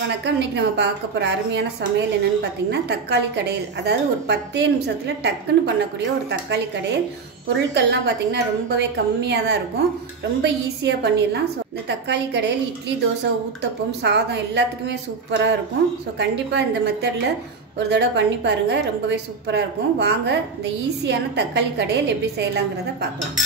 வணக்கம். இன்னைக்கு நம்ம பார்க்க போற அருமையான சமையல் என்னன்னு பாத்தீங்கன்னா தக்காளி கடையல். அதாவது ஒரு 10 நிமிஷத்துல டக்குன்னு பண்ணக்கூடிய ஒரு தக்காளி கடையல். பொருட்கள்லாம் பாத்தீங்கன்னா ரொம்பவே கம்மியா தான் இருக்கும். ரொம்ப ஈஸியா பண்ணிடலாம். சோ இந்த தக்காளி கடையல் இட்லி, தோசை, ஊத்தப்பம், சாதம் எல்லாத்துக்குமே சூப்பரா இருக்கும். சோ கண்டிப்பா இந்த மெத்தட்ல ஒரு தடவை பண்ணி பாருங்க. ரொம்பவே சூப்பரா இருக்கும். வாங்க இந்த ஈஸியான தக்காளி கடையல் எப்படி செய்யலாம்ங்கறத பார்க்கலாம்.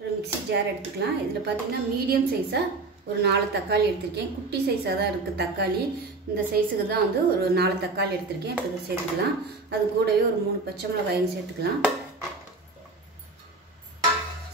ஒரு மிக்ஸி ஜார் எடுத்துக்கலாம். இதுல பாத்தீங்கன்னா மீடியம் சைஸா ஒரு 4 தக்காளி எடுத்திருக்கேன். குட்டி சைஸா தான் இருக்கு தக்காளி. இந்த சைஸுக்கு தான் வந்து ஒரு 4 தக்காளி எடுத்திருக்கேன். இப்போ இதை சேர்த்துக்கலாம். அது கூடவே ஒரு 3 பச்சை மிளகாயும் சேர்த்துக்கலாம்.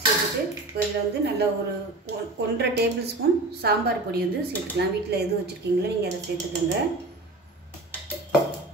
சேர்த்துட்டு இதில் வந்து நல்லா ஒரு 1.5 டேபிள் ஸ்பூன் சாம்பார் பொடி வந்து சேர்த்துக்கலாம். வீட்டில் எது வச்சுருக்கீங்களோ நீங்கள் அதை சேர்த்துக்கோங்க.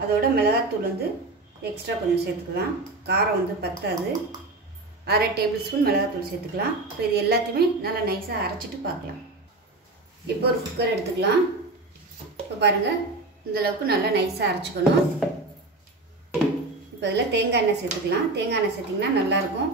அதோட மிளகாத்தூள் வந்து எக்ஸ்ட்ரா கொஞ்சம் சேர்த்துக்கலாம். காரம் வந்து பத்தாது. 1/2 டேபிள் ஸ்பூன் மிளகாத்தூள் சேர்த்துக்கலாம். இப்போ இது எல்லாத்தையுமே நல்லா நைஸாக அரைச்சிட்டு பார்க்கலாம். இப்போ ஒரு குக்கர் எடுத்துக்கலாம். இப்போ பாருங்கள், இந்த அளவுக்கு நல்லா நைஸாக அரைச்சிக்கணும். இப்போ இதில் தேங்காய் எண்ணெய் சேர்த்துக்கலாம். தேங்காய் எண்ணெய் சேர்த்திங்கன்னா நல்லாயிருக்கும்.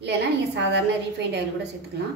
இல்லைன்னா நீங்கள் சாதாரண ரீஃபைண்ட் ஆயில் கூட சேர்த்துக்கலாம்.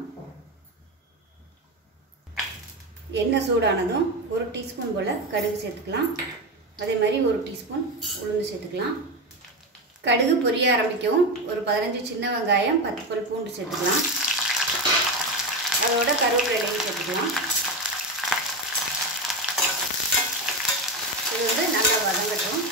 எண்ணெய் சூடானதும் 1 டீஸ்பூன் போல் கடுகு சேர்த்துக்கலாம். அதே மாதிரி 1 டீஸ்பூன் உளுந்து சேர்த்துக்கலாம். கடுகு பொரிய ஆரம்பிக்கவும் ஒரு 15 சின்ன வெங்காயம், 10 பல் பூண்டு சேர்த்துக்கலாம். அதோட கருவேப்பிலையும் சேர்த்துக்கலாம். இது வந்து நல்லா வதங்கட்டும்.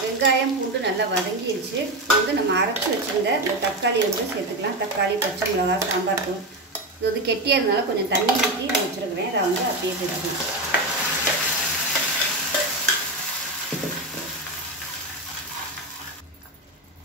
வெங்காயம் பூண்டு நல்லா வதங்கிடுச்சு. இது வந்து நம்ம அரைச்சி வச்சுருந்த இந்த தக்காளி வந்து சேர்த்துக்கலாம். தக்காளி, பச்சை மிளகாய், சாம்பார் தூள். இது வந்து கெட்டியாக இருந்தாலும் கொஞ்சம் தண்ணி ஊற்றி நான் வச்சுருக்கிறேன். அதை வந்து அப்படியே சேர்த்துக்கலாம்.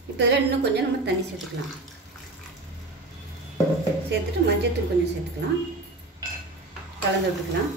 இப்போ இதில் இன்னும் கொஞ்சம் நம்ம தண்ணி சேர்த்துக்கலாம். சேர்த்துட்டு மஞ்சத்தூள் கொஞ்சம் சேர்த்துக்கலாம். கலந்து விட்டுக்கலாம்.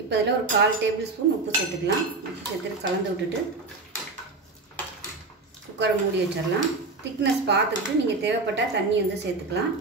இப்போ இதில் ஒரு 1/4 டேபிள் ஸ்பூன் உப்பு சேர்த்துக்கலாம். உப்பு சேர்த்துட்டு கலந்து விட்டுட்டு குக்கரை மூடி வச்சிடலாம். திக்னஸ் பார்த்துட்டு நீங்கள் தேவைப்பட்டால் தண்ணி வந்து சேர்த்துக்கலாம்.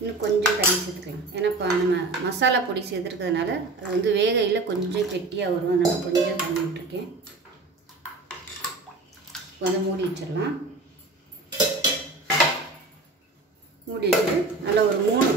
இன்னும் கொஞ்சம் தண்ணி சேர்த்துக்கலாம். ஏன்னா இப்போ நம்ம மசாலா பொடி சேர்த்துருக்கிறதுனால அது வந்து வேகையில் கொஞ்சம் கெட்டியாக வரும். அதனால் கொஞ்சம் தண்ணி விட்டுருக்கேன். இப்போ வந்து மூடி வச்சிடலாம். மூடி வச்சுட்டு நல்லா ஒரு 3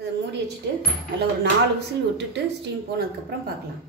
இதை மூடி வச்சுட்டு நல்லா ஒரு 4 விசில் விட்டுட்டு ஸ்டீம் போனதுக்கப்புறம் பார்க்கலாம்.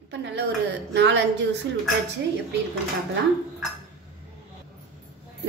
இப்போ நல்லா ஒரு 4-5 விசில் விட்டாச்சு. எப்படி இருக்குன்னு பார்க்கலாம்.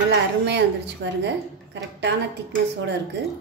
நல்லா அருமையாக வந்துருச்சு பாருங்கள். கரெக்டான திக்னஸோடு இருக்குது.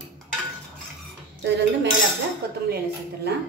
இதில் வந்து மேலாப்பில் கொத்தமல்லி இலை சேர்த்துடலாம்.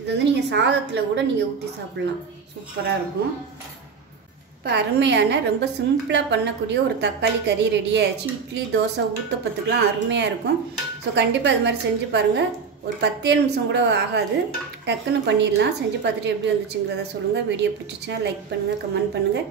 இது வந்து நீங்கள் சாதத்தில் கூட நீங்கள் ஊற்றி சாப்பிட்லாம். சூப்பராக இருக்கும். இப்போ அருமையான ரொம்ப சிம்பிளாக பண்ணக்கூடிய ஒரு தக்காளி கறி ரெடி ஆகிடுச்சு. இட்லி, தோசை, ஊத்தப்பத்துக்கெலாம் அருமையாக இருக்கும். ஸோ கண்டிப்பாக அது மாதிரி செஞ்சு பாருங்கள். ஒரு 10 நிமிஷம் கூட ஆகாது. டக்குன்னு பண்ணிடலாம். செஞ்சு பார்த்துட்டு எப்படி வந்துச்சுங்கிறத சொல்லுங்கள். வீடியோ பிடிச்சிச்சின்னா லைக் பண்ணுங்கள், கமெண்ட் பண்ணுங்கள்,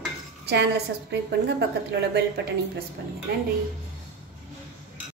சேனலை சப்ஸ்கிரைப் பண்ணுங்கள், பக்கத்தில் உள்ள பெல் பட்டனையும் ப்ரெஸ் பண்ணுங்கள். நன்றி.